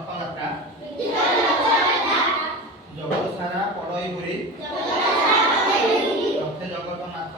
ରଥଯାତ୍ରା ଜଗତ ସାରା ପଡ଼ଇ ପୁରୀ ରଥେ ଜଗନ୍ନାଥ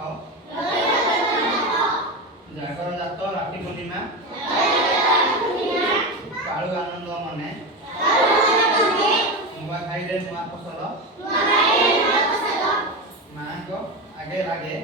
ଜାଗର ଜାତ ରାତି ପୂର୍ଣ୍ଣିମା କାଳୁ ଆନନ୍ଦ ମନେ ନୂଆ ଖାଇରେ ନୂଆ ଫସଲ ମାଙ୍କ ଆଗେ ଲାଗେ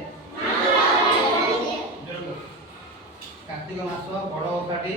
କାର୍ତ୍ତିକ ମାସ ବଡ଼ ଓଷାଟି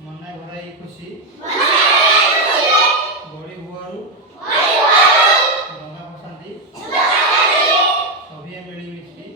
ମନେ ଭରାଇ ଖୁସି ବଡ଼ି ଭୁଅରୁ ଡଙ୍ଗା ଭସାନ୍ତି ସଭିଏ ମିଳିମିଶି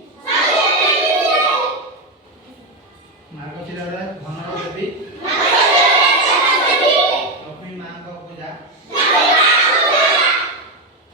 ମାର୍ଗଶିରରେ ଧନର ଦେବୀ ଲକ୍ଷ୍ମୀ ମାଙ୍କ ପୂଜା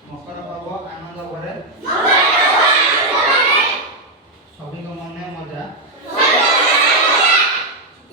ମକର ପର୍ବ ଆନନ୍ଦ ଭରେ ସଭିଙ୍କ ମନେ ମଜା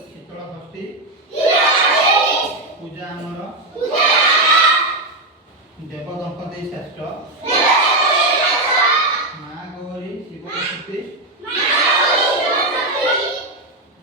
ଶୀତଳ ଷଷ୍ଠୀ ପୂଜା ଆମର ଦେବ ଦମ୍ପତି ଶ୍ରେଷ୍ଠ ମା ଗୌରୀ ଶିବ ଶକ୍ତି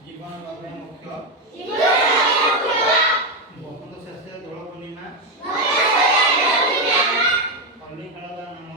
ଜୀବନ ଲଭେ ମୁଖ୍ୟ ବସନ୍ତ ଶେଷେ ଦୋଳ ପୂର୍ଣ୍ଣିମା ହୋଲି ଖେଳର ନାମ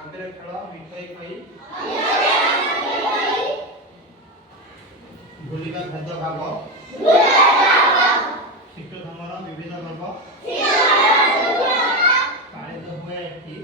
ଅବିର ଖେଳ ମିଠେଇ ଖଇ ଭୁଲିବା ଭେଦ ଭାବ ଶିଶୁ ଧର୍ମର ବିବିଧ ଗର୍ବ ପାଳିତ ହୁଏ ଏଠି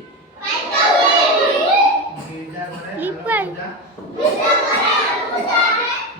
ଗିର୍ଜା ଘରେ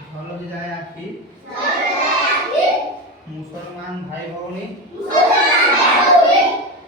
ଝଲକି ଯାଏ ଆଖି ମୁସଲମାନ ଭାଇ ଭଉଣୀ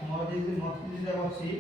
ମସଜିଦରେ ବସି